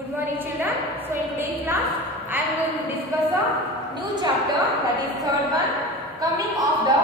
Good morning children. So in today's class I am going to discuss a new chapter, that is third one, coming of the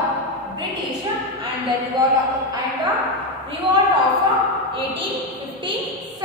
British and the revolt of 1857.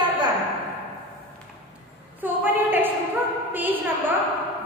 So open your textbook, page number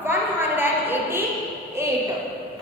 188.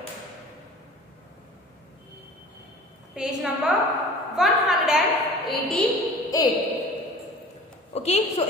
Page number 188. Okay, so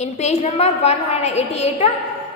in page number 188,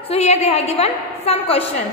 so here they are given some questions.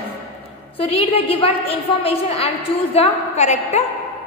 So read the given information and choose the correct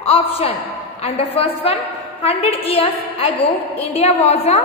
option. And the first one, 100 years ago India was a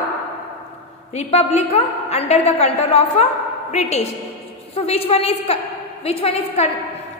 republic under the control of British. So which one is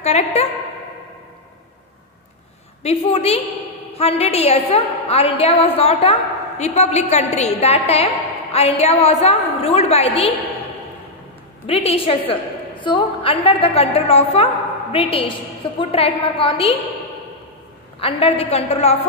correct? Before the 100 years, our India was not a republic country. That time our India was ruled by the Britishers. So under the control of British. So put right mark on the under the control of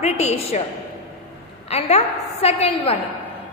British. And the second one,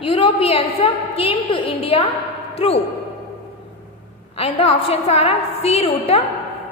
Europeans came to India through, and the options are sea route,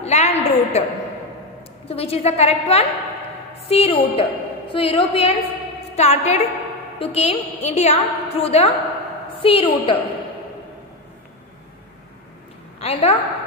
land route. So which is the correct one? Sea route. So Europeans started to came India through the sea route. And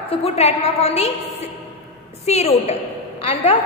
so put right mark on the sea route. And the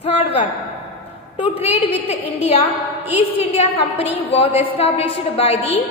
third one, to trade with India, East India Company was established by the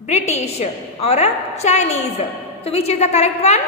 British or Chinese. So which is the correct one?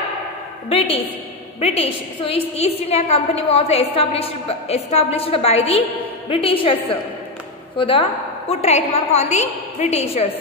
British. So East India Company was established by the Britishers. So the put right mark on the Britishers.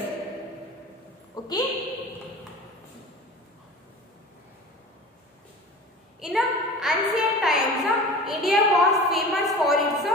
Okay. In ancient times, India was famous for its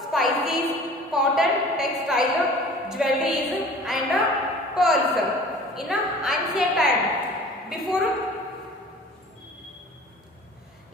spices, cotton, textile, jewelries and pearls. In ancient time,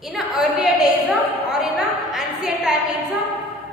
in earlier days or in ancient time means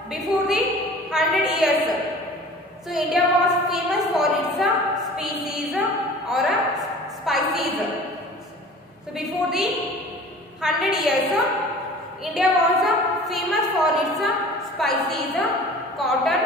before the 100 years. So India was famous for its species or spices. So before the 100 years, India was famous for its spices, cotton,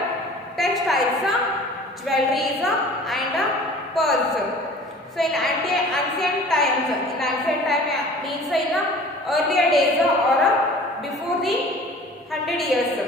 textiles, jewelries and pearls. So in ancient times, means in earlier days or before the 100 years,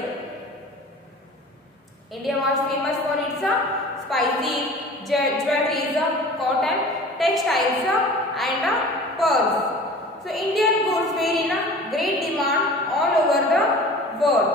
India was famous for its spices, jewelries, cotton, textiles and pearls. So Indian goods were in great demand all over the world.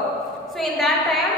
So in that time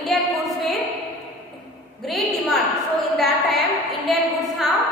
Indian goods were great demand. So in that time Indian goods have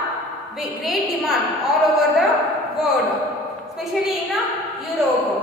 great demand all over the world, especially in Europe.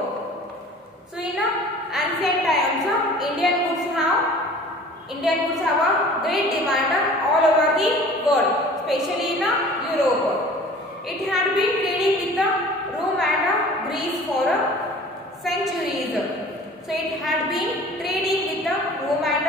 So in ancient times Indian goods have a great demand all over the world, especially in Europe. It had been trading with Rome and Greece for centuries. So it had been trading with Rome and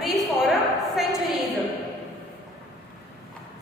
Greece for centuries.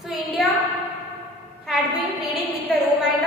So India had been trading with Rome and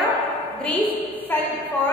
Greece for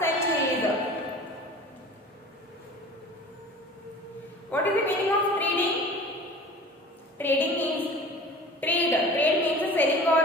centuries. What is the meaning of trading? Trading means trade. Trade means selling or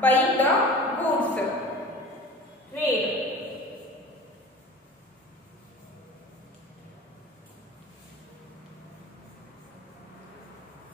buying the goods. Trade.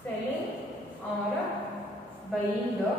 Selling or buying the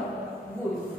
goods.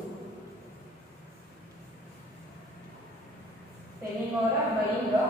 Selling or buying the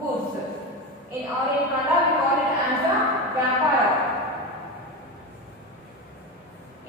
goods. In Kannada we call it as a vyapara.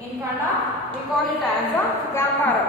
In Kannada we call it as a vyapara.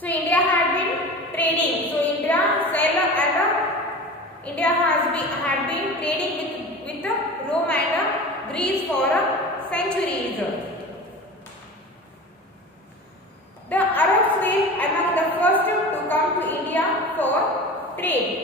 So India had been trading. So India had been trading with Rome and Greece for centuries. The Arabs were among the first to come to India for trade.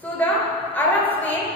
So the Arabs were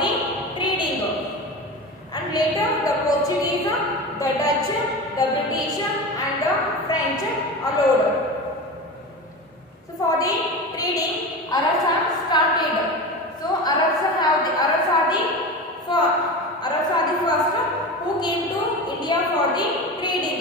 the trading. And later the Portuguese, the Dutch, the British and the French allowed. So for the trading, Arabs have started. So Arabs are the first who came to India for the trading.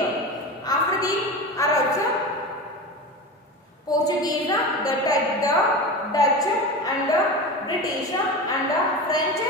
After the Arabs, Portuguese, the Dutch and the British and the French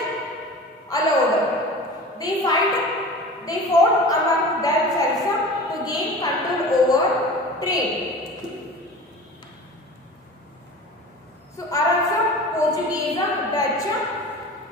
allowed. They fought among themselves to gain control over trade. So Arabs, Portuguese, Dutch,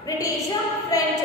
British, French,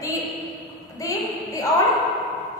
they all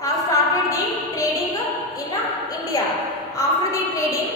have started the trading in India. After the trading,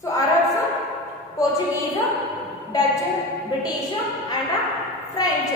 so Arabs, Portuguese, Dutch, British and French,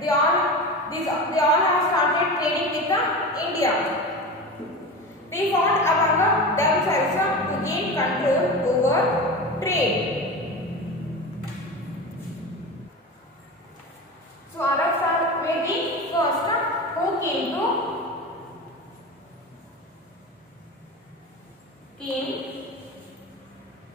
they all have started trading with India. They fought among themselves to gain control over trade. So Arabs were the first who came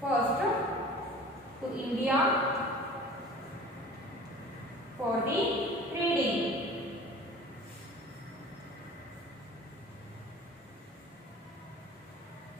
first to India for the trading.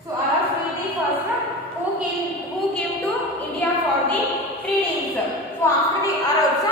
So Arabs were the first who came to India for the trading. So after the Arabs,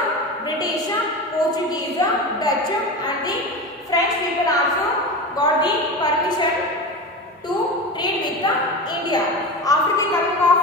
British, Portuguese, Dutch and the French people also got the permission to trade with India. After the coming of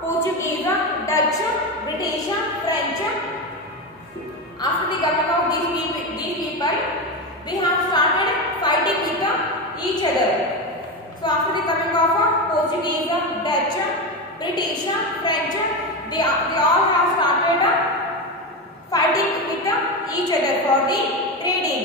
Portuguese, Dutch, British, French, after the coming of these people, they have started fighting with each other. So after the coming of Portuguese, Dutch, British, French, they all have started fighting with each other for the trading.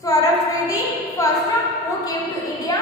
So Arabs were the first who came to India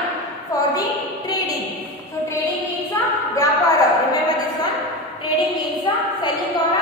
for the trading. So trading means vyapara. Remember this one. Trading means selling or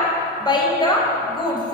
buying the goods.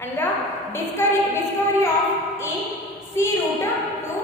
And the discovery of a sea route to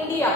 India.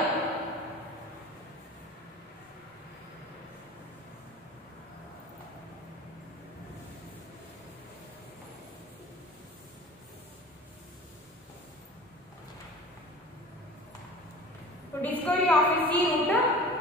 So discovery of a sea route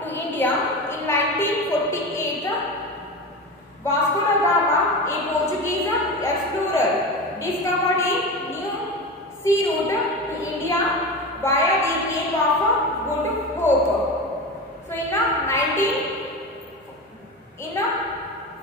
to India in 1948, Vasco da Gama, a Portuguese explorer, discovered a new sea route to India via the Cape of Good Hope. So in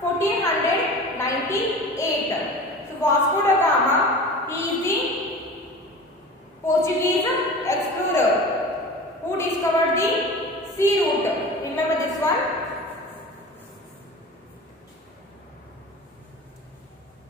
1498, so Vasco da Gama, he is the Portuguese explorer who discovered the sea route. Remember this one.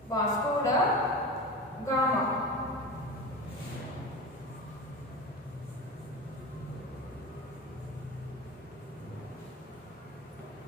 Vasco da Gama.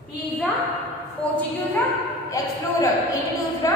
He is a Portuguese explorer. Introduced the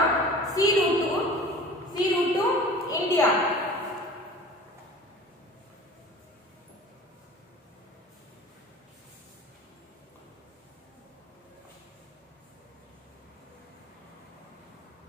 sea route to India.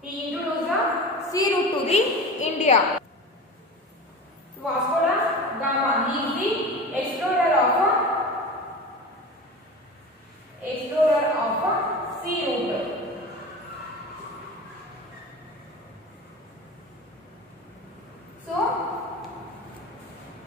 He introduced the sea route to the India. Vasco da Gama, he is the explorer of sea route. So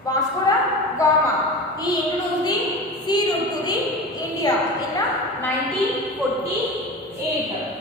Vasco da Gama, he introduced the sea route to the India in 1948.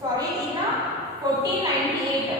Sorry, in 1498.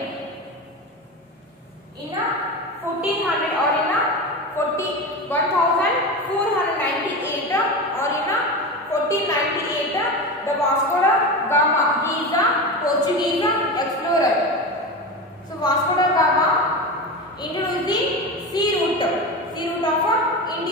In 1400 or in 1498 or in 1498, the Vasco da Gama, he is a Portuguese explorer. So Vasco da Gama introduced the sea route of India.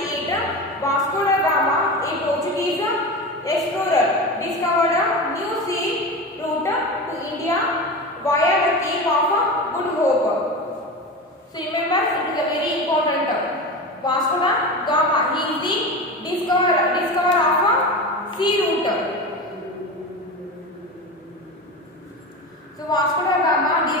So Vasco da Gama, he is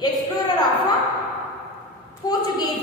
the explorer of Portuguese.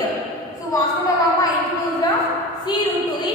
So Vasco da Gama introduced the sea route to the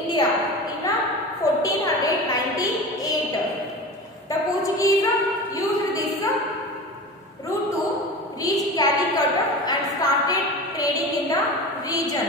India in 1498. The Portuguese used this route to reach Calicut and started trading in the region.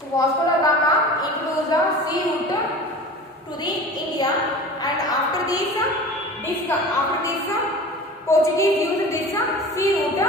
So Vasco da Gama introduced the sea route to the India, and after this Portuguese used this sea route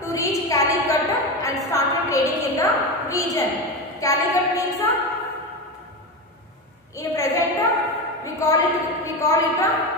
to reach Calicut and started trading in the region. Calicut means in present we call it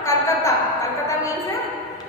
Calcutta. Calcutta means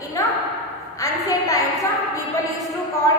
in ancient times people used to call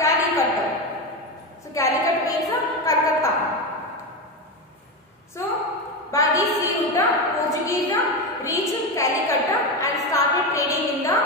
Calicut. So Calicut means Calcutta. So by this sea route Portuguese reached Calicut and started trading in the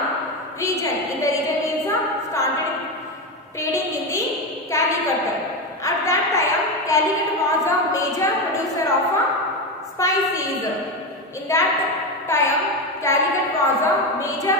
region. In the region means started trading in the Calicut. At that time Calicut was a major producer of spices. In that time Calicut was a major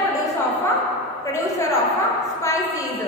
producer of spices.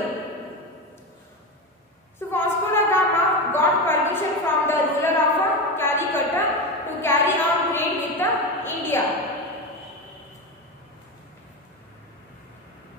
So Vasco da Gama got permission from the ruler of Calicut to carry on trade with India.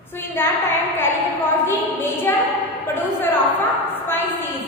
So in that time Calicut was the major producer of spices.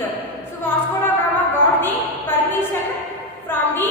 So Vasco da Gama got the permission from the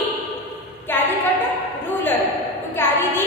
Calicut ruler to carry the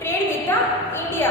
trade with India.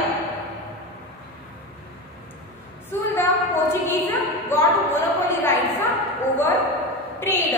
Soon the Portuguese got monopoly rights over trade.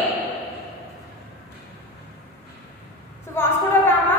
So Vasco da Gama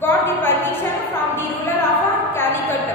got the permission from the ruler of Calicut.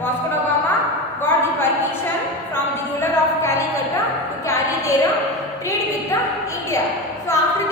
Vasco da Gama got the permission from the ruler of Calicut to carry their trade with India. So after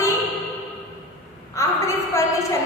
this permission,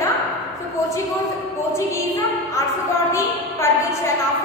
so Portuguese also got the permission of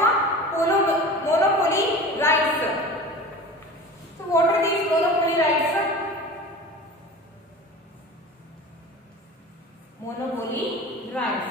monopoly rights. So what are these monopoly rights? Monopoly rights.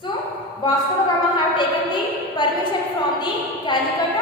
So Vasco da Gama have taken the permission from the Calicut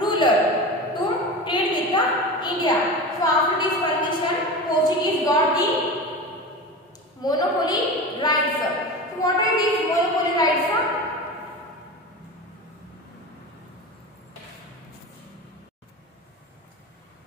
ruler to trade with India. So after this permission, Portuguese got the monopoly rights. So what are these monopoly rights?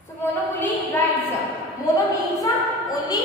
So monopoly rights. Mono means only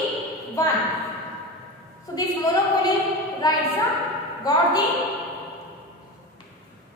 one. So this monopoly rights got the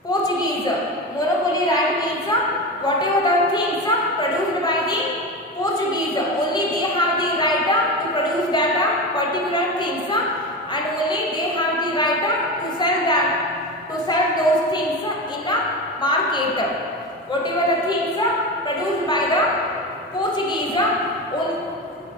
Portuguese. Monopoly right means whatever the things produced by the Portuguese, only they have the right to produce that particular things, and only they have the right to sell those things in a market. Whatever the things produced by the Portuguese,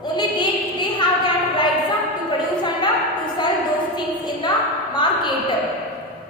only they have that rights to produce and to sell those things in the market.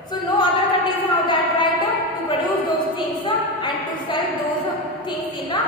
So no other countries have that right to produce those things and to sell those things in a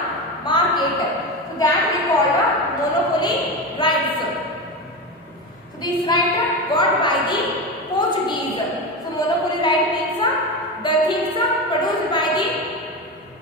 market. So that we call monopoly rights. So this right got by the Portuguese. So monopoly right means the things produced by the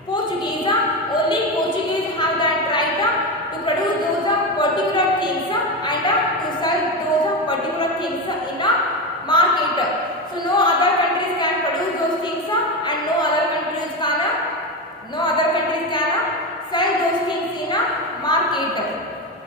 Portuguese, only Portuguese have that right to produce those particular things and to sell those particular things in a market. So no other countries can produce those things and no other countries can sell those things in a market.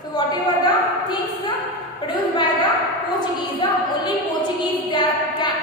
So whatever the things produced by the Portuguese, only Portuguese can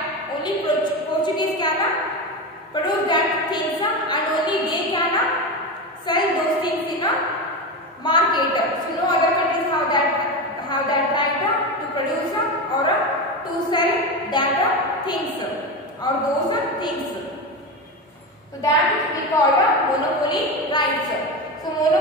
produce that things and only they can sell those things in a market. So no other countries have that right to produce or to sell that things or those things. So that we call monopoly rights. So mono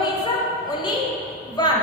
means only one.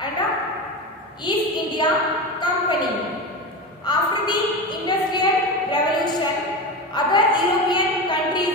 And East India Company. After the Industrial Revolution, other European countries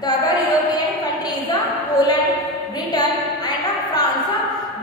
the other European countries, Poland, Britain and France,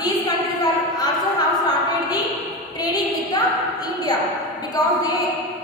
these countries are also have started the trading with India because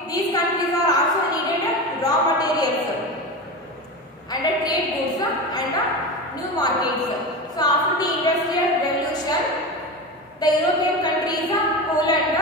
these countries are also needed raw materials and trade goods and new markets. So after the Industrial Revolution, the European countries, Poland,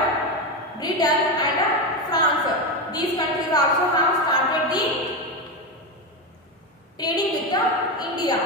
Britain and France, these countries also have started the trading with India.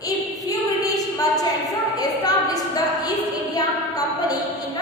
If few British merchants established the East India Company in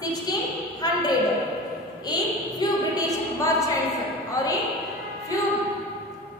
1600. A few British merchants or a few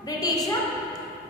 British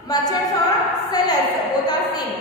merchants or sellers, both are same.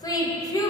So if few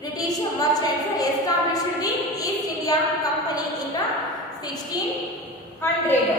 British merchants established the East India Company in 1600.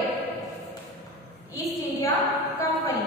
East India Company.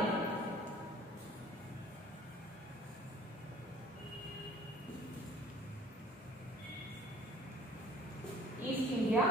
East India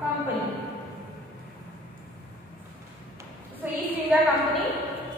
Company. So East India Company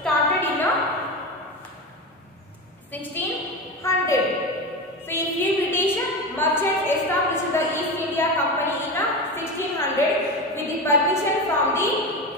started in 1600. So if few British merchants established the East India Company in 1600 with the permission from the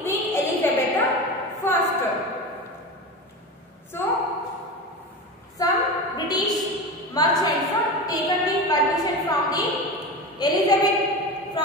Queen Elizabeth I. So some British merchants taken the permission from the Queen Elizabeth I,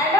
and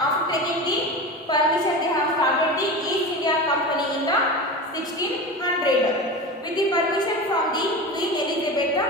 after taking the permission they have started the East India Company in 1600 with the permission from the Queen Elizabeth I,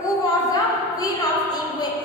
who was the Queen of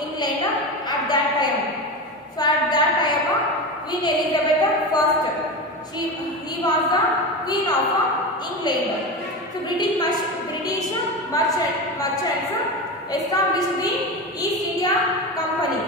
England at that time. So at that time Queen Elizabeth I, he was the Queen of England. So British merchants established the East India Company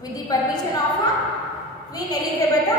with the permission of Queen Elizabeth I.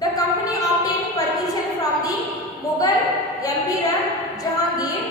The company obtained permission from the Mughal Emperor Jahangir.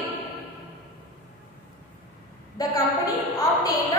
The company obtained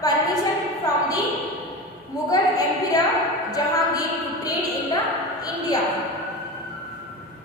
permission from the Mughal Emperor Jahangir to trade in India.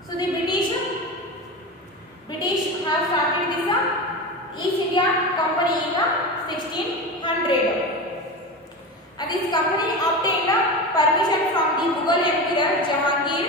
So the British have started this East India Company in 1600, and this company obtained permission from the Mughal Emperor Jahangir.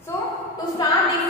So to start this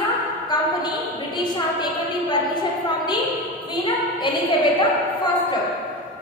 company, British have taken the permission from the Queen Elizabeth I,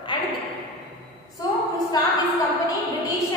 and so to start this company, British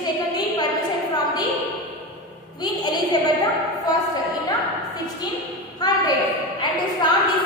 taken the permission from the Queen Elizabeth I in 1600, and to start this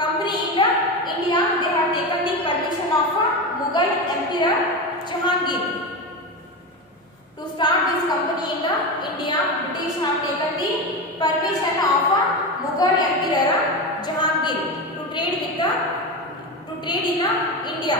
company in India, they have taken the permission of Mughal Emperor Jahangir. To start this company in India, British have taken the permission of Mughal Emperor Jahangir to trade in India.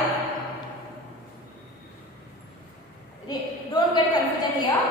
Don't get confusion here.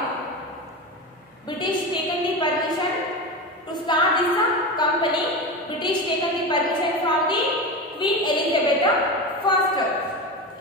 British taken the permission to start this company. British taken the permission from the Queen Elizabeth I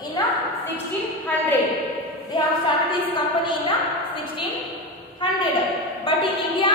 in 1600. They have started this company in 1600. But in India,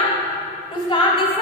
to start this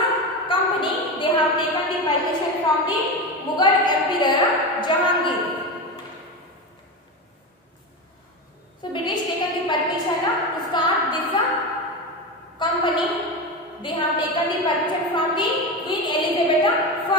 company, they have taken the permission from the Mughal Emperor Jahangir. So British taken the permission to start this company. They have taken the permission from the Queen Elizabeth I,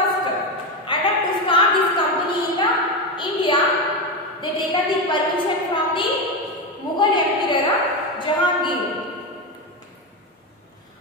and to start this company in India, they taken the permission from the Mughal Emperor Jahangir.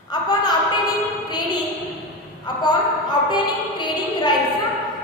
Upon obtaining trading rights,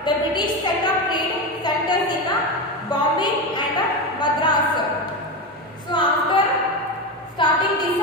the British set up trade centers in Bombay and Madras. So after starting this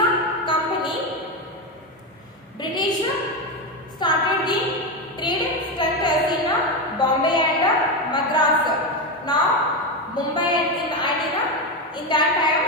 British started the trade centers in Bombay and Madras. Now Mumbai and in that time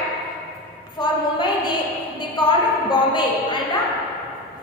for Mumbai they called Bombay and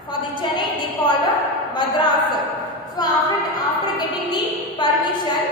for the Chennai they called Madras. So after getting the permission,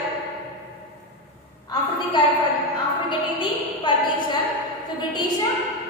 so British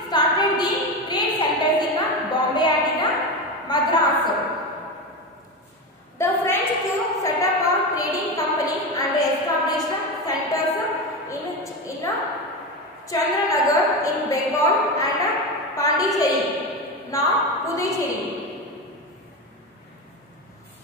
started the trade centers in Bombay and in Madras. The French too set up a trading company and established centers in Chandranagar in Bengal and Pondicherry, now Puducherry.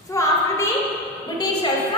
So after the Britishers,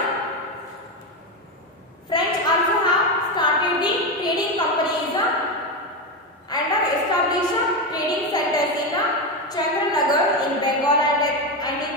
French also have started the trading companies and established trading centers in Chandranagar in Bengal and in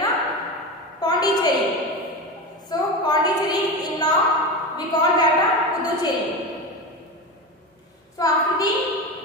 Pondicherry. So Pondicherry in now we call that Puducherry. So after the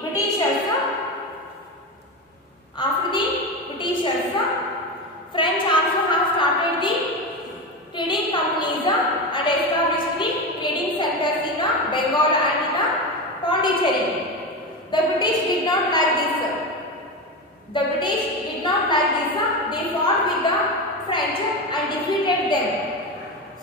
Britishers, French also have started the trading companies and established the trading centers in Bengal and in Pondicherry. The British did not like this. They fought with the French and defeated them.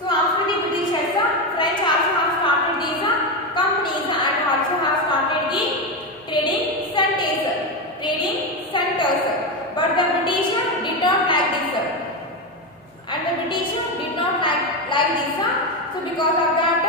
So after the Britishers, French also have started these companies and also have started the trading centers. But the British did not like this. And the British did not like this. So because of that,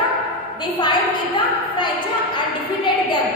they fight with the French and defeated them.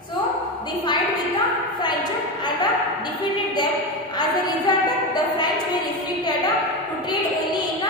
So they fight with the French and defeated them. As a result, the French were restricted to trade only in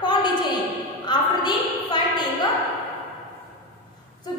Pondicherry. After the fighting, so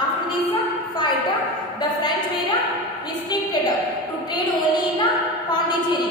after this fight, the French were restricted to trade only in Pondicherry,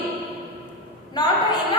not in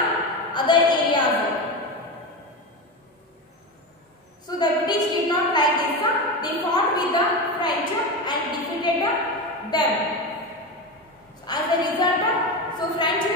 other areas. So the British did not like this. They fought with the French and defeated them. As a result, so French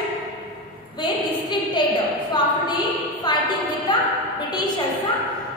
were restricted. So after the fighting with the Britishers,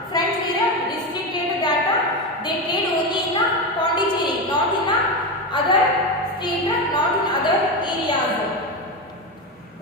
French were restricted that they trade only in Pondicherry, not in other states, not in other areas.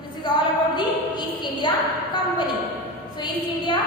This is all about the East India Company. So East India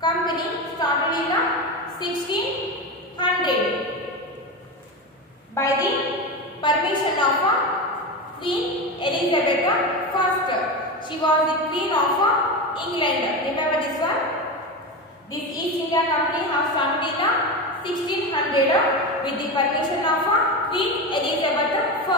Company started in 1600 by the permission of Queen Elizabeth I. She was the Queen of England. Remember this one? This East India Company has started in 1600 with the permission of Queen Elizabeth I,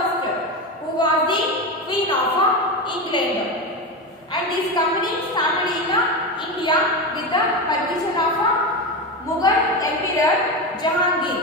who was the Queen of England. And this company started in India with the permission of Mughal Emperor Jahangir.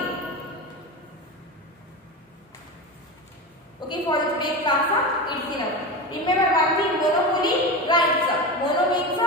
Okay, for today's class, it's enough. Remember one thing, monopoly rights. Mono means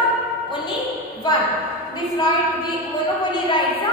only one. This right, the monopoly rights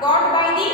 got by the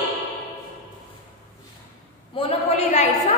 monopoly rights.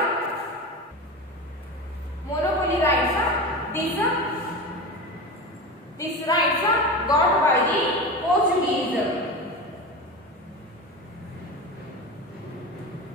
These rights got by the Portuguese.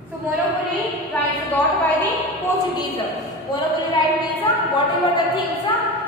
So monopoly rights got by the Portuguese. Monopoly right means whatever the things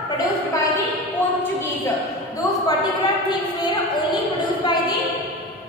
produced by the Portuguese, those particular things were only produced by the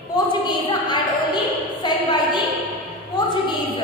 Portuguese and only sold by the Portuguese.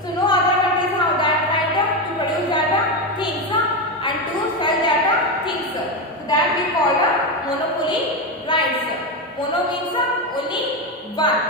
So no other countries have that right to produce that things and to sell that things. So that we call monopoly rights. Mono means only one.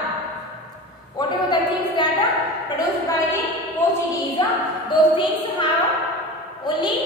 Whatever the things that are produced by the Portuguese, those things have only,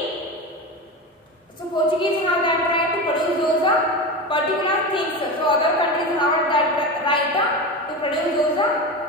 so Portuguese have that right to produce those particular things. So other countries have that right to produce those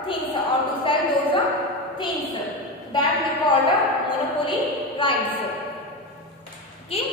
things or to sell those things. That we call monopoly rights. Okay.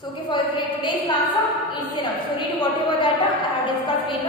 So okay, for today's class, it's enough. So read whatever that I have discussed in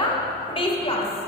today's class.